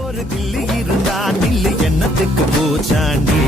ஒரு தில்லி இருந்தா நில்லு என்னத்துக்கு பூச்சாண்டி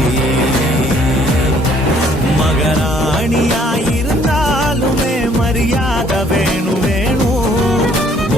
மகராணியாயிருந்தாலுமே மரியாதை வேணும் வேணும்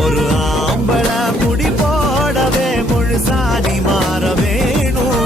ஒரு ஆம்பள முடி போடவே முழுசாணி மாற வேணும்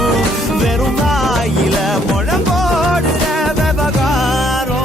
வெறும் வாயில முழங்கோடுற விவகாரோ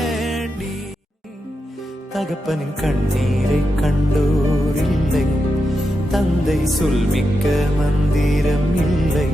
ஏண்டி தகப்பனின் கண்ணீரை கண்டோரில்லை தந்தை சொல்மிக்க மந்திரம் இல்லை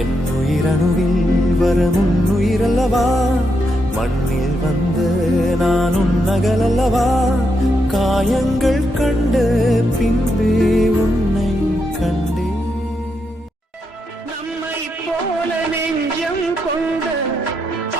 என் உயிரணுவில் வரும் உயிரல்லவா மண்ணில் வந்த நான் உன்னகலல்லவா காயங்கள் கண்ட பின்பே உன்னை கண்டே நம்மை போல நெஞ்சம் கொண்ட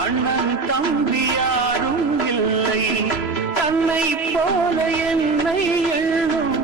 அண்ணன் தம்பி யாரும் இல்லை தன்னை போல என்னை எண்ணும்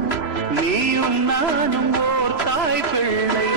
நீயும் நானும் ஓர் தாய் பிள்ளை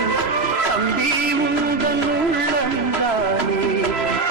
தம்பி உங்கள் உள்ளந்தானே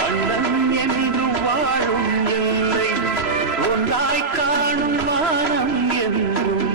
அண்ணன் என்று வாழும் இல்லை ஒன்றாய் காணும் மானம் என்றும்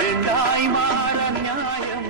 ரெண்டாய் மாற நியாயம்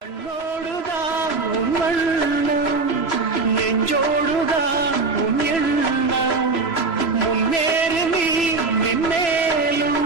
கண்ணோடுதான் உன் வண்ணம் நெஞ்சோடுதான் உன் எண்ணம் முன்னேறு நீ நின்னேலும்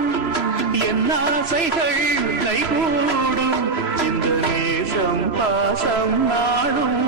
என் ஆசைகள் கைகூடும் இந்த நேசம் பாசம் நாடும்